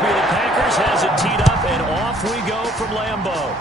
be the Packers. Has it teed up, and off we go from Lambeau.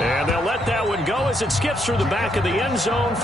And they'll let that one go as it skips through the back of the end zone.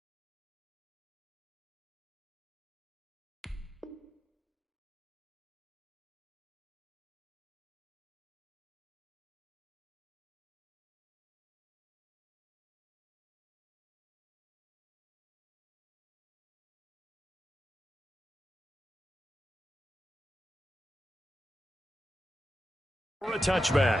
For a touchback.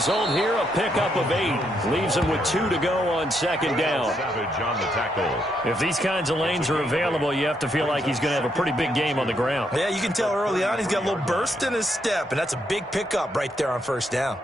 Result here, a pickup of 8. Leaves him with 2 to go on second down. Savage on the tackle. If these kinds of lanes are available, you have to feel like he's going to have a pretty big game on the ground. Yeah, you can tell early on he's got a little burst in his step, and that's a big pickup right there on first down.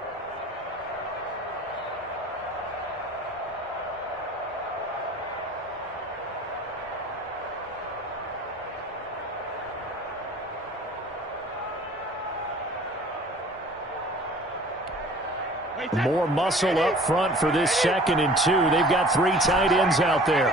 More muscle up front for this 2nd and 2. They've got 3 tight ends out there.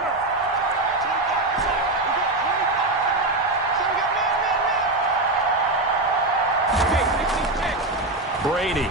Brady.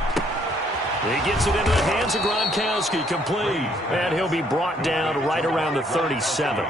He gets it into the hands of Gronkowski, complete. And he'll be brought down right around the 37.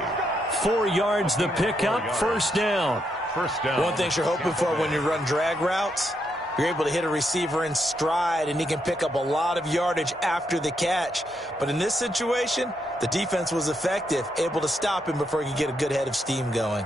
4 yards the pickup, first down. One thing you're hoping for when you run drag routes, you're able to hit a receiver in stride, and he can pick up a lot of yardage after the catch. But in this situation, the defense was effective, able to stop him before he could get a good head of steam going.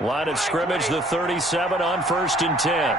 Line of scrimmage, the 37 on 1st and 10.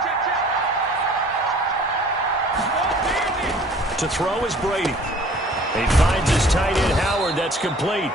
To throw is Brady. He finds his tight end Howard. That's complete.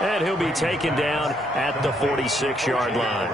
And he'll be taken down at the 46-yard line.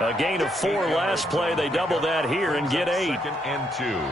A gain of 4 last play. They double that here and get 8.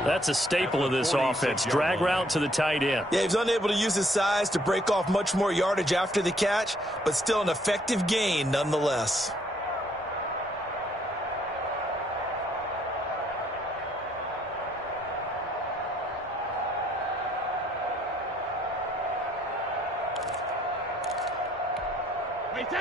That's a staple of this offense. Drag route to the tight end. Yeah, he was unable to use his size to break off much more yardage after the catch, but still an effective gain nonetheless.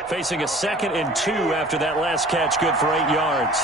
Facing a 2nd and 2 after that last catch, good for 8 yards.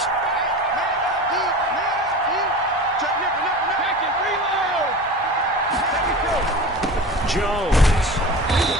Jones.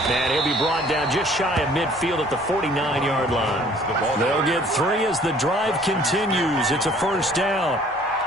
And he'll be brought down just shy of midfield at the 49-yard line. They'll get 3 as the drive continues. It's a first down.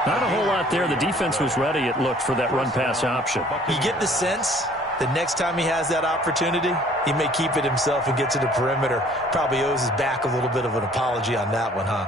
Not a whole lot there. The defense was ready, it looked, for that run-pass option. You get the sense the next time he has that opportunity, he may keep it himself and get to the perimeter. Probably owes his back a little bit of an apology on that one, huh?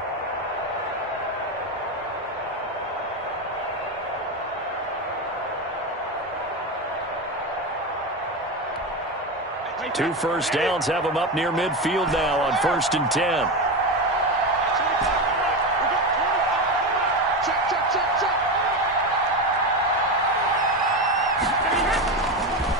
Two first downs have him up near midfield now on 1st and 10.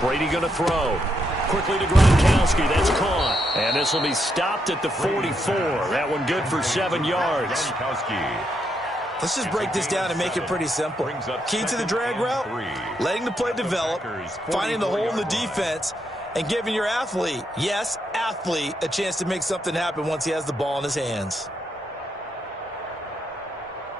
Brady going to throw. Quickly to Gronkowski. That's caught. And this will be stopped at the 44. That one good for 7 yards. Let's just break this down and make it pretty simple. Key to the drag route, letting the play develop, finding the hole in the defense, and giving your athlete, yes, athlete, a chance to make something happen once he has the ball in his hands.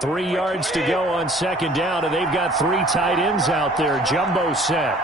Three yards to go on 2nd down, and they've got 3 tight ends out there. Jumbo set.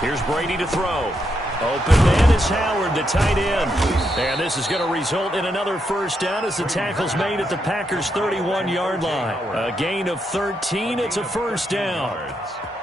Here's Brady to throw. Open man is Howard, the tight end. And this is going to result in another first down as the tackle's made at the Packers' 31-yard line. A gain of 13. It's a first down.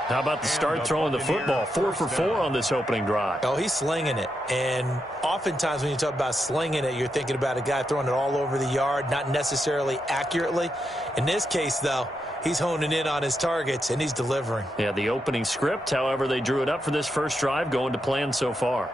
How about the start throwing the football? 4 for 4 on this opening drive. Oh, he's slinging it. And oftentimes when you talk about slinging it, you're thinking about a guy throwing it all over the yard, not necessarily accurately. In this case, though, he's honing in on his targets, and he's delivering. Yeah, the opening script, however, they drew it up for this first drive, going to plan so far.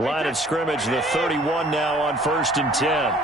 Line of scrimmage, the 31 now on 1st and 10.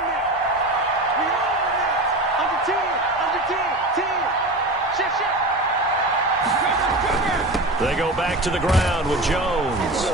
They go back to the ground with Jones.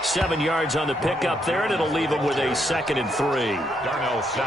7 yards on the pickup there, and it'll leave them with a 2nd and 3.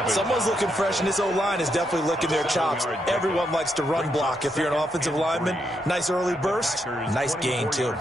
Someone's looking fresh, and this O-line is definitely licking their chops. Everyone likes to run block. If you're an offensive lineman, nice early burst, nice gain, too.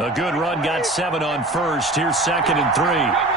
A good run, got 7 on 1st. Here's 2nd and 3.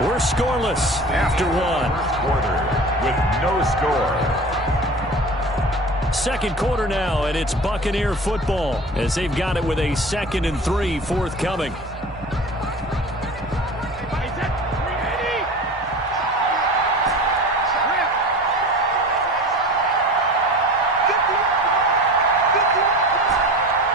We're scoreless after 1. First quarter with no score. Second quarter now, and it's Buccaneer football as they've got it with a 2nd and 3 forthcoming.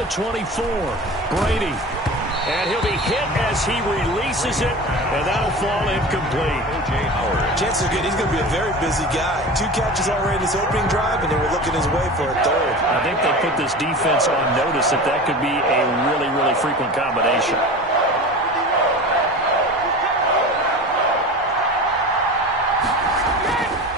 the 24. Brady. And he'll be hit as he releases it, and that'll fall incomplete. Chances are good. He's going to be a very busy guy. 2 catches already in his opening drive, and they were looking his way for a third. I think they put this defense on notice that could be a really, really frequent combination.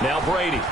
Now Brady.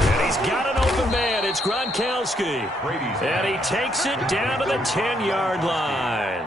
And he's got an open man. It's Gronkowski. And he takes it down to the 10-yard line.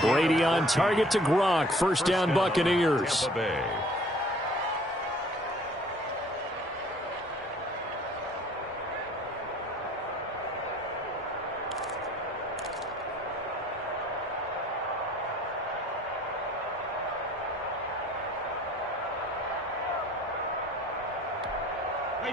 Brady on target to Gronk. First down, Buccaneers.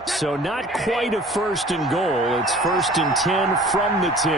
So not quite a first and goal. It's first and 10 from the 10.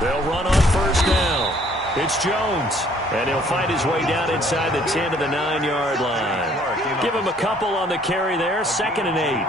They'll run on first down. It's Jones. And he'll find his way down inside the 10 to the 9-yard line. Give him a couple on the carry there. 2nd and 8.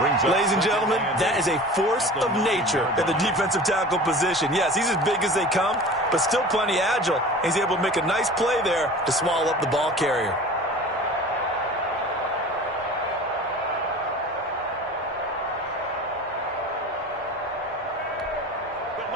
Ladies and gentlemen, that is a force of nature at the defensive tackle position. Yes, he's as big as they come, but still plenty agile. He's able to make a nice play there to swallow up the ball carrier.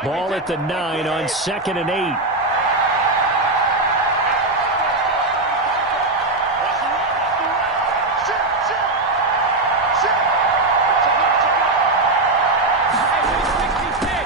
Ball at the 9 on 2nd and 8.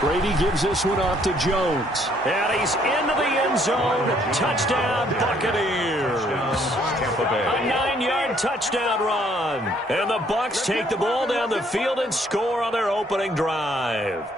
Brady gives this one off to Jones. And he's into the end zone. Touchdown, Buccaneers. A 9-yard touchdown run. And the Bucs take the ball down the field and score on their opening drive.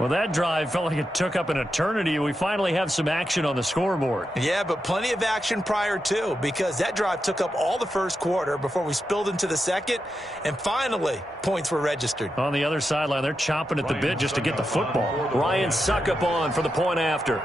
Well, that drive felt like it took up an eternity. We finally have some action on the scoreboard. Yeah, but plenty of action prior to, because that drive took up all the first quarter before we spilled into the second, and finally, points were registered. On the other sideline, they're chomping at the bit just to get the football. Ryan Suckup on for the point after.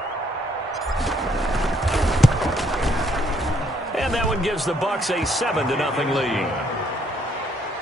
And that one gives the Bucs a 7-0 lead.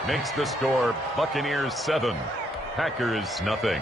Makes the score Buccaneers 7, Packers nothing.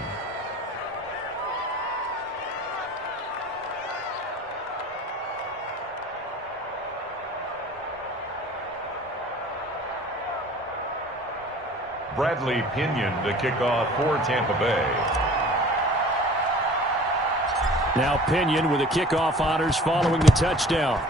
Bradley Pinion to kick off for Tampa Bay. Now Pinion with the kickoff honors following the touchdown.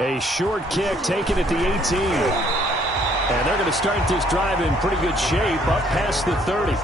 A short kick taken at the 18. And they're going to start this drive in pretty good shape up past the 30. 10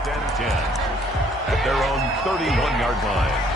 at their own 31-yard line.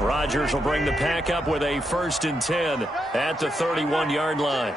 Rodgers will bring the pack up with a 1st and 10 at the 31-yard line.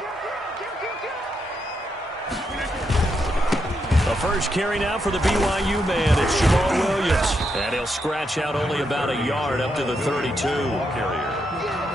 The first carry now for the BYU man. It's Jamal Williams. And he'll scratch out only about a yard up to the 32.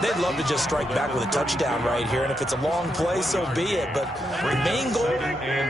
They'd love to just strike back with a touchdown right here, and if it's a long play, so be it. But the main goal,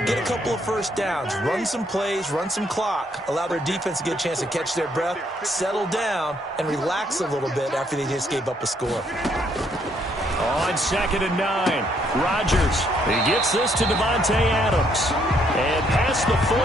get a couple of first downs, run some plays, run some clock, allow their defense to get a chance to catch their breath, settle down, and relax a little bit after they just gave up a score. On 2nd and 9, Rodgers. He gets this to Devontae Adams. And past the 40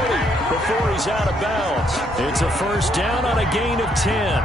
before he's out of bounds. It's a first down on a gain of 10.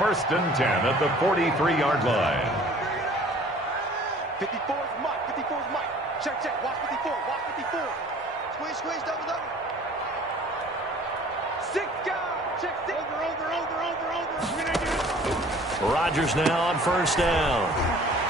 1st and 10 at the 43-yard line. 54's Mike. 54's Mike. Check, check. Watch 54. Watch 54. Squeeze, squeeze. Double, double. 6 guys. Check, check. Over. Rodgers now on first down.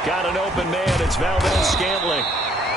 Got an open man. It's Valdez-Scantling.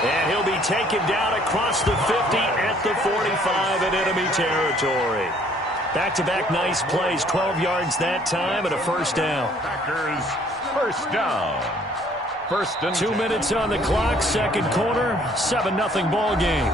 And he'll be taken down across the 50 at the 45 in enemy territory. Back-to-back nice plays, 12 yards that time and a first down. Packers first down. First and 2 minutes on the clock, second quarter, 7-0 ball game.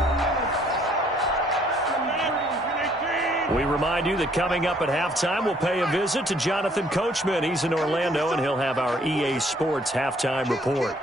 We remind you that coming up at halftime, we'll pay a visit to Jonathan Coachman. He's in Orlando, and he'll have our EA Sports halftime report.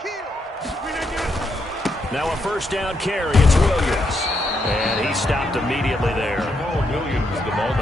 Now a first down carry. It's Williams. And he stopped immediately there.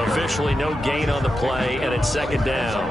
Officially no gain on the play, and it's second down.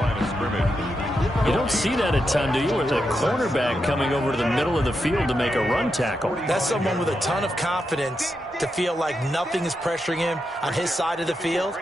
You don't see that a ton, do you, with a cornerback coming over to the middle of the field to make a run tackle? That's someone with a ton of confidence to feel like nothing is pressuring him on his side of the field.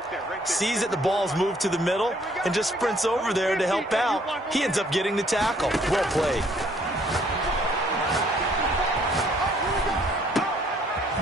Sees that the ball's moved to the middle and just sprints over there to help out. He ends up getting the tackle. Well played.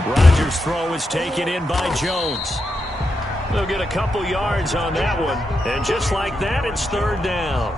Rodgers' throw is taken in by Jones. They'll get a couple yards on that one. And just like that, it's third down.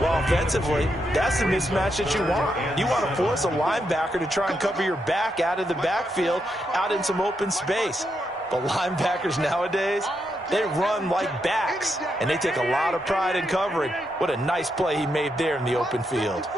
Well, offensively, that's the mismatch that you want. You want to force a linebacker to try and cover your back out of the backfield, out in some open space. But linebackers nowadays, they run like backs, and they take a lot of pride in covering. What a nice play he made there in the open field.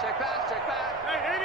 Check back, check back. Hey, 88.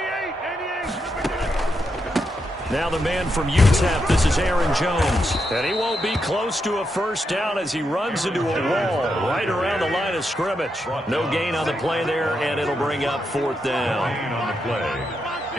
Now the man from UTEP, this is Aaron Jones. And he won't be close to a first down as he runs into a wall right around the line of scrimmage. No gain on the play there, and it'll bring up fourth down. Gain on the play.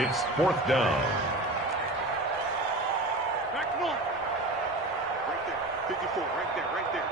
It's fourth down. Back one. Right there. 54, right there.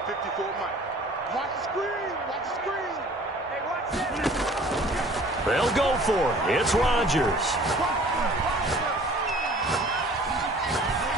54, Mike. Watch the screen, watch the screen. Hey, watch this. They'll go for it. It's Rodgers.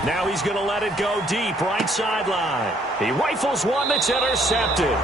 Now he's going to let it go deep, right sideline. He rifles one that's intercepted.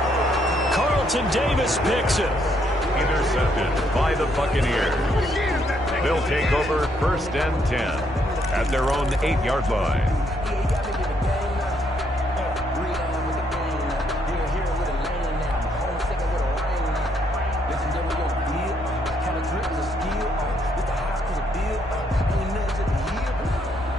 Carlton Davis picks it. Intercepted by the Buccaneers. They'll take over first and 10 at their own 8-yard line.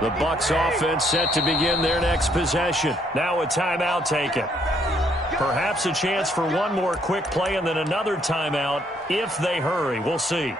The Bucs offense set to begin their next possession. Now a timeout taken. Perhaps a chance for one more quick play and then another timeout if they hurry. We'll see.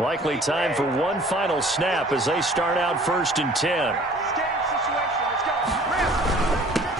Likely time for one final snap as they start out first and 10.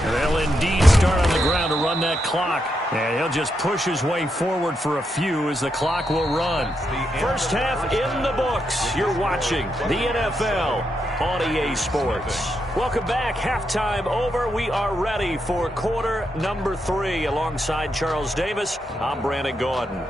And they'll indeed start on the ground to run that clock. And he'll just push his way forward for a few as the clock will run. First half in the books. You're watching the NFL on EA Sports. Welcome back. Halftime over. We are ready for quarter number 3. Alongside Charles Davis, I'm Brandon Gordon.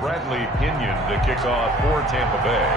Bradley Pinion to kick off for Tampa Bay.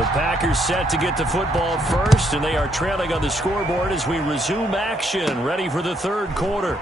The Packers set to get the football first, and they are trailing on the scoreboard as we resume action, ready for the third quarter.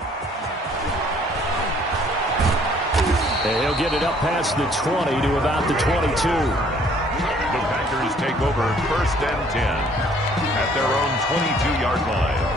And he'll get it up past the 20 to about the 22. The Packers take over first and 10 at their own 22-yard line.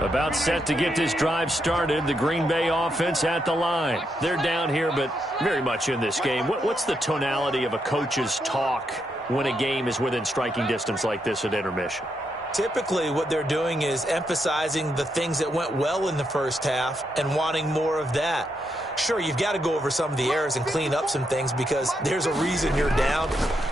About set to get this drive started. The Green Bay offense at the line. They're down here, but very much in this game. What's the tonality of a coach's talk when a game is within striking distance like this at intermission? Typically, what they're doing is emphasizing the things that went well in the first half and wanting more of that. Sure, you've got to go over some of the errors and clean up some things because there's a reason you're down.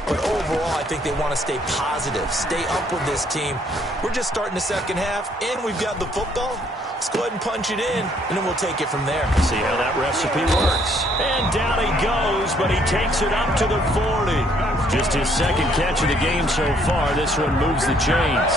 But overall, I think they want to stay positive, stay up with this team. We're just starting the second half, and we've got the football. Let's go ahead and punch it in, and then we'll take it from there. See how that recipe works. And down he goes, but he takes it up to the 40. Just his second catch of the game so far. This one moves the chains.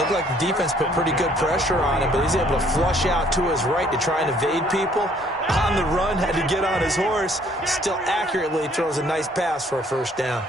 Looked like the defense put pretty good pressure on him, but he's able to flush out to his right to try and evade people. On the run, had to get on his horse. Still accurately throws a nice pass for a first down.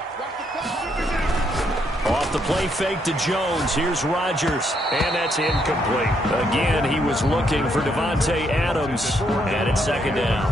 Off the play fake to Jones. Here's Rodgers, and that's incomplete. Again, he was looking for Devontae Adams, and it's second down.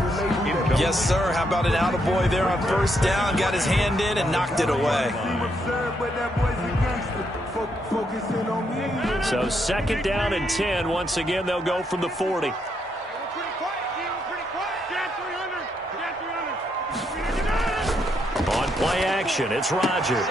Yes, sir. How about an attaboy there on first down? Got his hand in and knocked it away. So second down and 10. Once again, they'll go from the 40. On play action, it's Rodgers.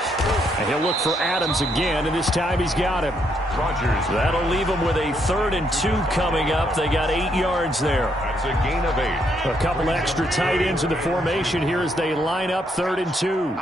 And he'll look for Adams again, and this time he's got him. Rodgers. That'll leave him with a 3rd and 2 coming up. They got 8 yards there. That's a gain of 8. A couple extra tight ends in the formation here as they line up 3rd and 2.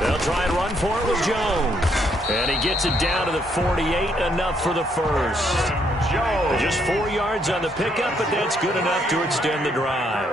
They'll try and run for it with Jones. And he gets it down to the 48, enough for the first. Jones. Just 4 yards on the pickup, but that's good enough to extend the drive.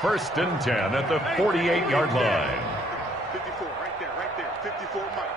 1st and 10 at the 48-yard line. 54, right there, 54 Mike.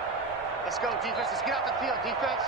Let's go, defense. Let's get out the field, defense.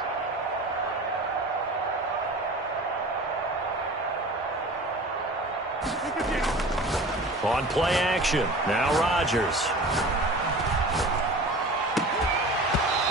On play action, now Rodgers.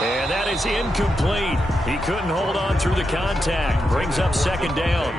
And that is incomplete. He couldn't hold on through the contact. Brings up second down.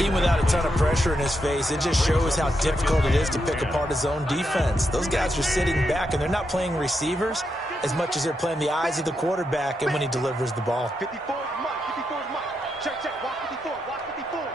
Even without a ton of pressure in his face, it just shows how difficult it is to pick apart his own defense. Those guys are sitting back, and they're not playing receivers as much as they're playing the eyes of the quarterback and when he delivers the ball. 54 Mike, 54 Mike. Check, watch 54, watch 54.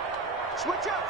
Switch up.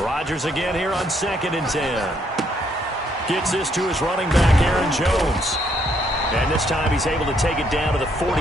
Rodgers again here on 2nd and 10. Gets this to his running back, Aaron Jones. And this time he's able to take it down to the 42.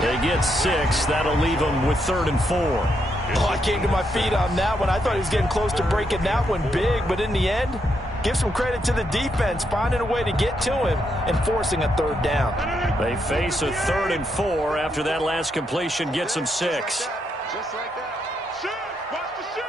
They get 6. That'll leave him with 3rd and 4. Oh, I came to my feet on that one. I thought he was getting close to breaking that one big, but in the end, give some credit to the defense, finding a way to get to him and forcing a 3rd down. They face a 3rd and 4 after that last completion gets them 6. Just like that. Shoot! Watch the shoot!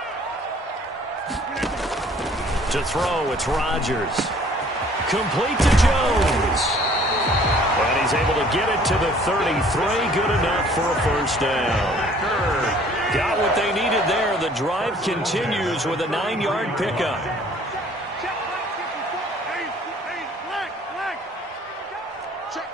To throw, it's Rodgers. Complete to Jones. And he's able to get it to the 33. Good enough for a first down. Got what they needed there. The drive continues with a 9-yard pickup. Check.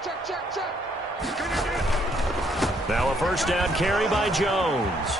Now a first down carry by Jones.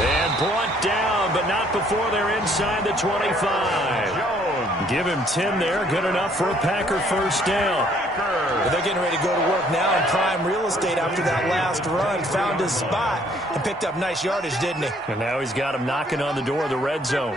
And brought down, but not before they're inside the 25. Jones. Give him 10 there. Good enough for a Packer first down. Well, they're getting ready to go to work now in prime real estate after that last run. Found his spot and picked up nice yardage, didn't he? And now he's got him knocking on the door of the red zone.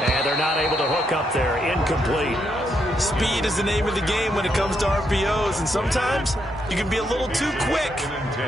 And they're not able to hook up there. Incomplete. Speed is the name of the game when it comes to RPOs, and sometimes you can be a little too quick,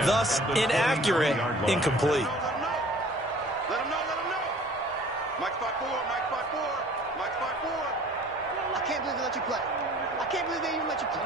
thus inaccurate, incomplete. Let him know. Mike spot 4. I can't believe they let you play. I can't believe they even let you play.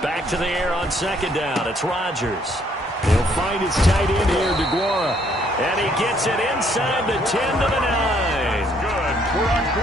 Back to the air on 2nd down. It's Rodgers. He'll find his tight end here, DeGuara. And he gets it inside the 10 to the 9.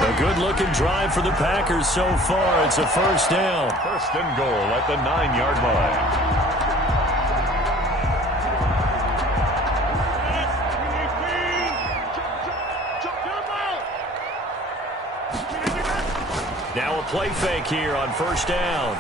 A good-looking drive for the Packers so far. It's a first down. 1st and goal at the 9-yard line. Now a play fake here on first down.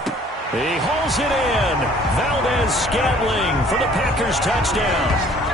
He hauls it in. Valdez-Scantling for the Packers touchdown.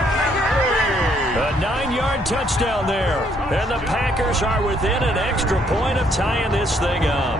A 9-yard touchdown there. And the Packers are within an extra point of tying this thing up.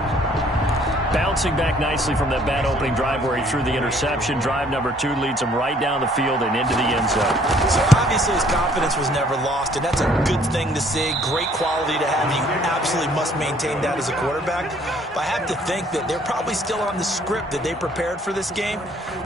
Bouncing back nicely from that bad opening drive where he threw the interception. Drive number 2 leads him right down the field and into the end zone. So obviously his confidence was never lost, and that's a good thing to see. Great quality to have. You absolutely must maintain that as a quarterback. But I have to think that they're probably still on the script that they prepared for this game.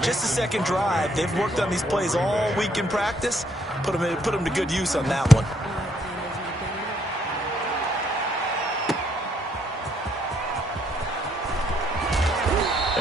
Just the second drive. They've worked on these plays all week in practice. Put them to good use on that one.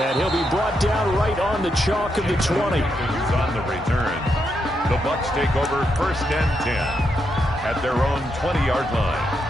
And he'll be brought down right on the chalk of the 20. On the return, the Bucs take over 1st and 10 at their own 20-yard line.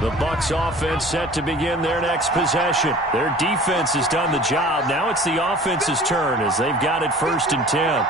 The Bucs offense set to begin their next possession. Their defense has done the job. Now it's the offense's turn as they've got it 1st and 10.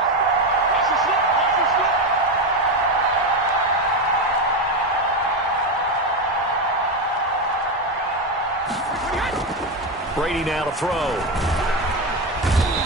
Brady now to throw.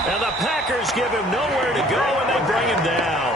And the Packers give him nowhere to go, and they bring him down.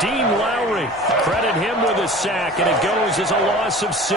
Dean Lowry, credit him with a sack, and it goes as a loss of 6.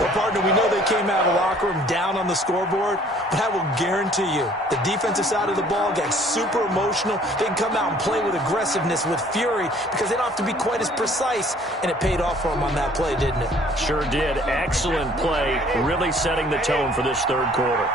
Well, partner, we know they came out of the locker room down on the scoreboard, but I will guarantee you the defensive side of the ball got super emotional. They can come out and play with aggressiveness, with fury, because they don't have to be quite as precise, and it paid off for them on that play, didn't it? Sure did. Excellent play, really setting the tone for this third quarter.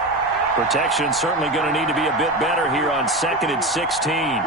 Protection certainly going to need to be a bit better here on 2nd and 16.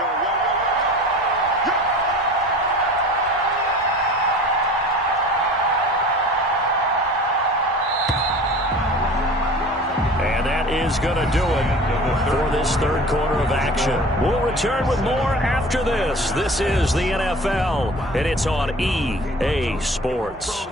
Is going to do it for this third quarter of action. We'll return with more after this. This is the NFL, and it's on EA Sports.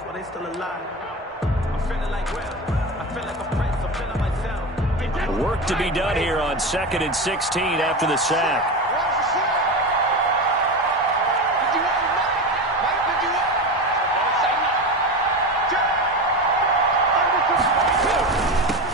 Work to be done here on 2nd and 16 after the sack.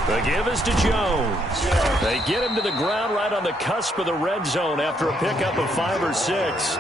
The give is to Jones. They get him to the ground right on the cusp of the red zone after a pickup of 5 or 6.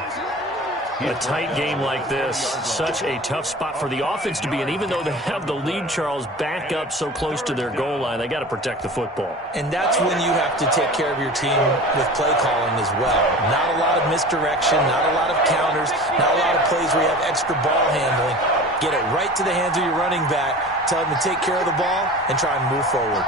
A tight game like this, such a tough spot for the offense to be in. Even though they have the lead, Charles, back up so close to their goal line, they got to protect the football. And that's when you have to take care of your team with play calling as well. Not a lot of misdirection, not a lot of counters, not a lot of plays where you have extra ball handling. Get it right to the hands of your running back, tell them to take care of the ball, and try and move forward.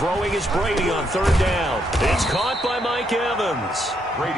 Throwing is Brady on 3rd down. It's caught by Mike Evans.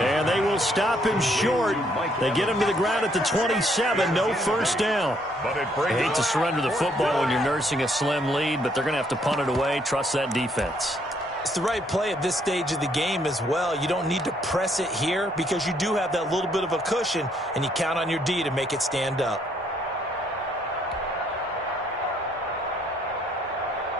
And they will stop him short. They get him to the ground at the 27. No first down. I hate to surrender the football when you're nursing a slim lead, but they're going to have to punt it away. Trust that defense. It's the right play at this stage of the game as well. You don't need to press it here because you do have that little bit of a cushion, and you count on your D to make it stand up.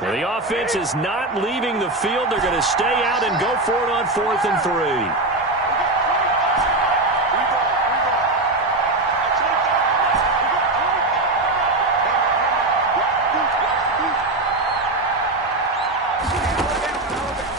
Well, the offense is not leaving the field. They're going to stay out and go for it on 4th and 3.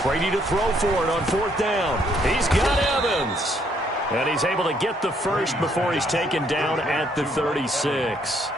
Brady to throw for it on 4th down. He's got Evans. And he's able to get the first before he's taken down at the 36.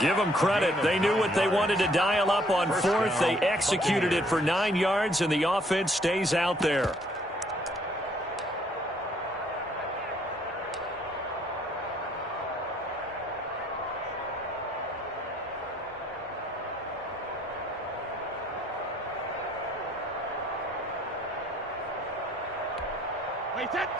Give them credit. They knew what they wanted to dial up on 4th. They executed it for 9 yards, and the offense stays out there.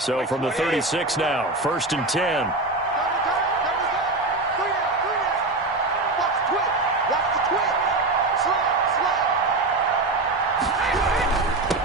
So from the 36 now, 1st and 10.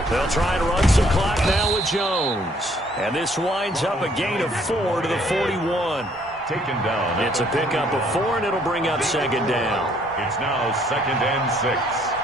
They'll try and run some clock now with Jones. And this winds up a gain of 4 to the 41. Taken down. It's a pickup of 4, and it'll bring up 2nd down. It's now 2nd and 6.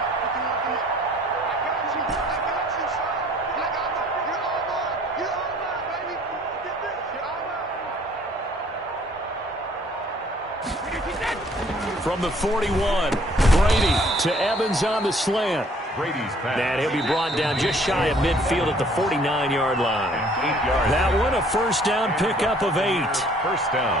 From the 41, Brady to Evans on the slant. Brady's pass. And he'll be brought down just shy of midfield at the 49-yard line. 8 yards. That one a first down pickup of 8. First down.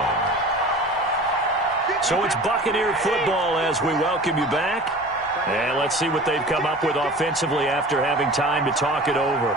So it's Buccaneer football as we welcome you back. And let's see what they've come up with offensively after having time to talk it over.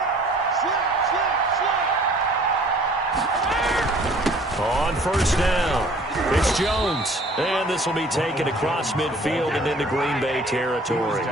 On first down, it's Jones. And this will be taken across midfield and into Green Bay territory.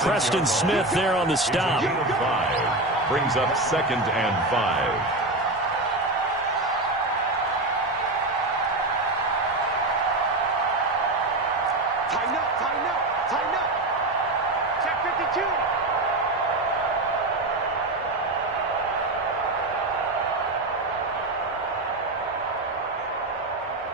Preston Smith there on the stop. Brings up 2nd and 5.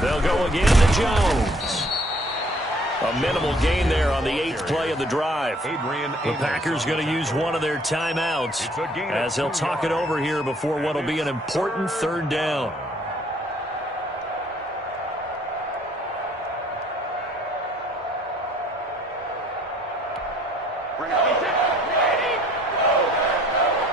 They'll go again to Jones. A minimal gain there on the 8th play of the drive. The Packers going to use one of their timeouts as they'll talk it over here before what will be an important 3rd down.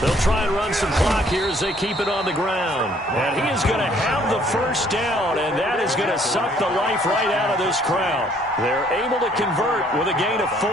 They'll try and run some clock here as they keep it on the ground. And he is going to have the 1st down, and that is going to suck the life right out of this crowd. They're able to convert with a gain of 4.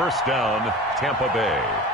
1st down, Tampa Bay.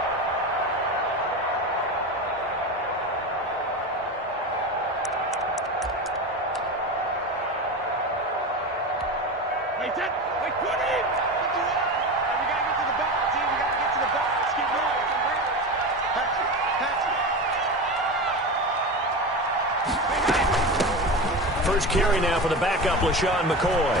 First carry now for the backup, LaShawn McCoy.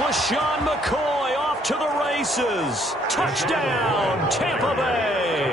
LaShawn McCoy off to the races. Touchdown, Tampa Bay.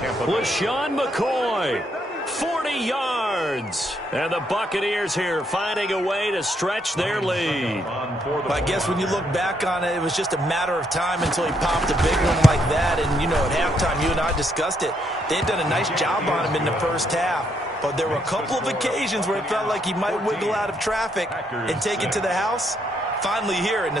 LaShawn McCoy, 40 yards. And the Buccaneers here finding a way to stretch their lead. I guess when you look back on it, it was just a matter of time until he popped a big one like that. And, you know, at halftime, you and I discussed it. They had done a nice job on him in the 1st half. But there were a couple of occasions where it felt like he might wiggle out of traffic and take it to the house. Finally here in the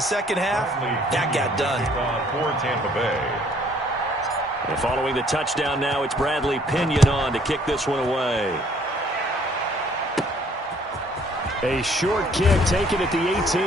2nd half, that got done. For Tampa Bay. And following the touchdown now, it's Bradley Pinion on to kick this one away. A short kick taken at the 18.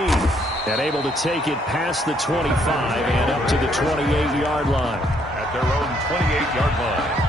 And able to take it past the 25 and up to the 28-yard line. At their own 28-yard line.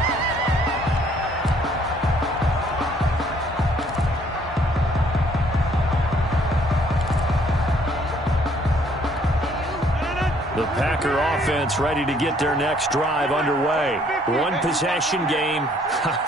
The Packer offense ready to get their next drive underway. One possession game.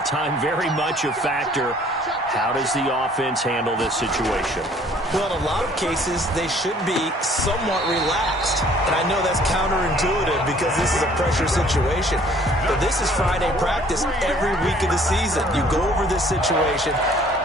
Time very much a factor. How does the offense handle this situation? Well, in a lot of cases, they should be somewhat relaxed. And I know that's counterintuitive because this is a pressure situation. But this is Friday practice every week of the season. You go over this situation,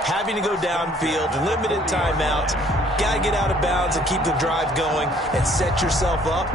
having to go downfield, limited timeouts, got to get out of bounds and keep the drive going and set yourself up.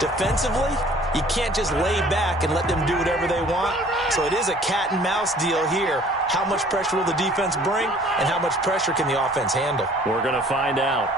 Defensively, you can't just lay back and let them do whatever they want. So it is a cat and mouse deal here. How much pressure will the defense bring and how much pressure can the offense handle? We're going to find out.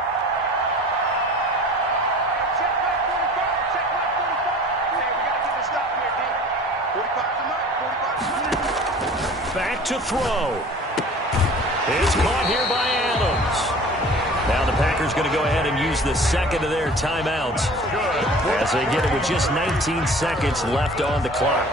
Back to throw. It's caught here by Adams. Now the Packers going to go ahead and use the 2nd of their timeouts as they get it with just 19 seconds left on the clock.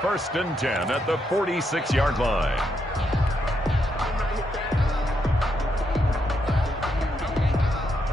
1st and 10 at the 46-yard line.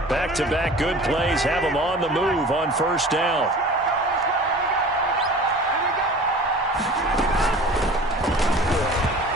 Back-to-back good plays have them on the move on 1st down.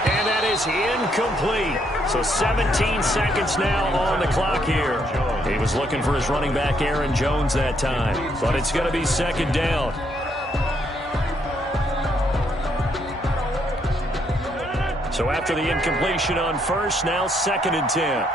And that is incomplete. So 17 seconds now on the clock here. He was looking for his running back, Aaron Jones, that time. But it's going to be 2nd down. So after the incompletion on 1st, now 2nd and 10.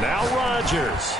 Now Rodgers.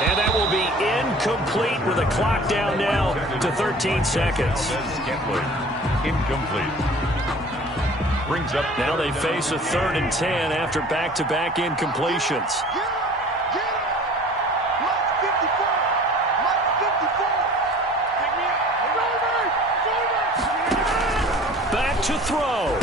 And that will be incomplete with a clock down now to 13 seconds. Incomplete. Brings up. Now they face a 3rd and 10 after back-to-back incompletions. Back to throw.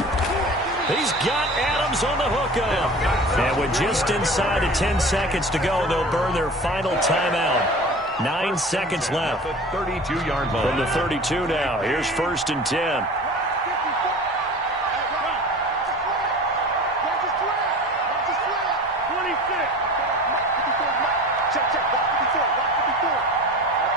He's got Adams on the hookup. And with just inside of 10 seconds to go, they'll burn their final timeout. 9 seconds left. 32-yard line. From the 32 now. Here's 1st and 10.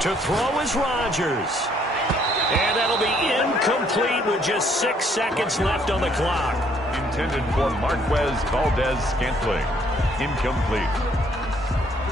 To throw is Rodgers. And that'll be incomplete with just 6 seconds left on the clock. Intended for Marquez Valdez-Scantling. Incomplete.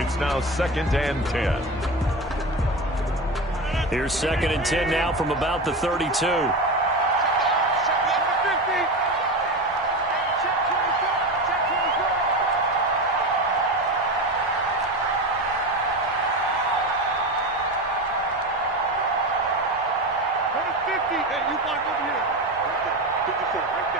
It's now 2nd and 10. Here's 2nd and 10 now from about the 32.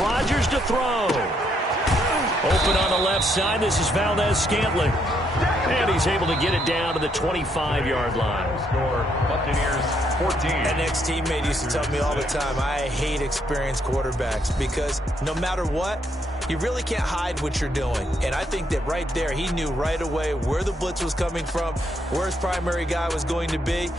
Rodgers to throw. Open on the left side. This is Valdez-Scantling. And he's able to get it down to the 25-yard line. Score, Buccaneers 14. An ex-teammate used to tell me all the time, I hate experienced quarterbacks because no matter what, you really can't hide what you're doing. And I think that right there, he knew right away where the blitz was coming from, where his primary guy was going to be,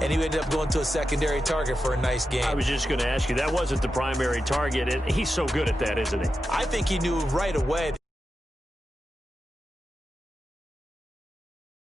and he ended up going to a secondary target for a nice game. I was just going to ask you, that wasn't the primary target. He's so good at that, isn't he? I think he knew right away.